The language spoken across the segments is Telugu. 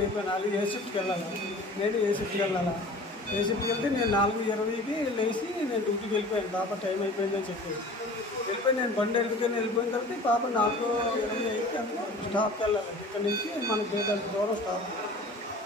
లేపాను. వాళ్ళు ఏ షిఫ్ట్కి వెళ్ళాలా, నేను ఏ షిఫ్ట్కి వెళ్ళాలా. ఏ షిఫ్ట్కి వెళ్తే నేను 4:20కి లేచి నేను డ్యూటీకి వెళ్ళిపోయాను. పాప టైం అయిపోయిందని చెప్పి వెళ్ళిపోయి నేను బండి ఎదుగుకొని వెళ్ళిపోయిన తర్వాత ఈ పాప 4:25కి స్టాప్కి వెళ్ళాలి. ఇక్కడ నుంచి మన గేట్ అంత దూరం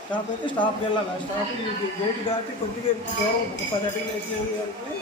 స్టాప్ అయితే స్టాప్కి వెళ్ళాలి. ఆ స్టాప్ గేట్ దాటి కొద్దిగా దూరం ఒక 10 అడుగులు వేసిన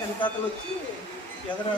వెనకాతలు వచ్చి ఎదర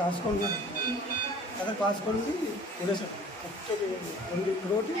కాసుకుంటున్నాను. ఎదర కాసుకొని వదిలేసాను. ఇక్కడ ఒకటి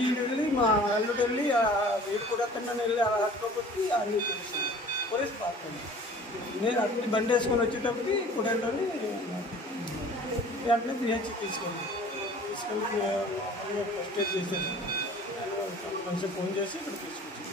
ఈ వెళ్ళి మా అల్లుడు వెళ్ళి వీడు కూడా అక్కడ వెళ్ళి ఆడుకోకపోతే అన్ని పోలీస్ పార్క్ అండి. నేను అన్ని బండి వేసుకొని వచ్చేటప్పటికి కుడేంటని వెంటనే పిహెచ్కి తీసుకెళ్ళి ఫస్ట్ ఎయిడ్ చేశాను. కొంచెం ఫోన్ చేసి ఇక్కడ తీసుకొచ్చాను.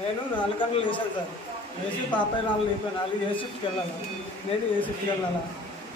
నేను 4 గంటలు వేసాను సార్. వేసి పాపాయి 4 లేపాను. వాళ్ళు ఏ షిఫ్ట్కి వెళ్ళాలా, నేను ఏ షిఫ్ట్కి వెళ్ళాలా.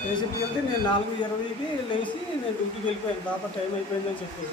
ఏ షిఫ్ట్కి వెళ్తే నేను 4:20కి లేచి నేను డ్యూటీకి వెళ్ళిపోయాను. పాప టైం అయిపోయిందని చెప్పి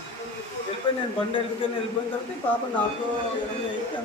వెళ్ళిపోయి నేను బండి ఎదుగుకొని వెళ్ళిపోయిన తర్వాత ఈ పాప 4:25కి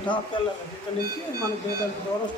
స్టాప్కి వెళ్ళాలి. ఇక్కడ నుంచి మన గేట్ అంత దూరం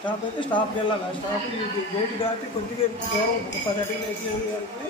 స్టాప్ అయితే స్టాప్కి వెళ్ళాలి. ఆ స్టాప్ గేట్ దాటి కొద్దిగా దూరం ఒక 10 అడుగులు వేసిన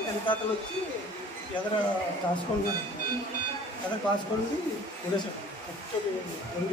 వెనకాతలు వచ్చి ఎదర కాసుకుంటున్నాను. ఎదర కాసుకొని వదిలేసాను.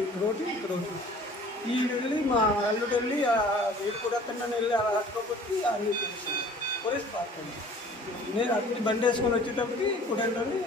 ఇక్కడ ఒకటి ఈ వెళ్ళి మా అల్లుడు వెళ్ళి వీడు కూడా అక్కడ వెళ్ళి ఆడుకోకపోతే అన్ని పోలీస్ పార్క్ అండి. నేను అన్ని బండి వేసుకొని వచ్చేటప్పటికి కుడేంటని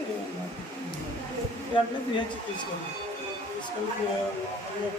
వెంటనే పిహెచ్కి తీసుకెళ్ళి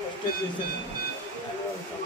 ఫస్ట్ ఎయిడ్ చేశాను.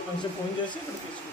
కొంచెం ఫోన్ చేసి ఇక్కడ తీసుకున్నాను.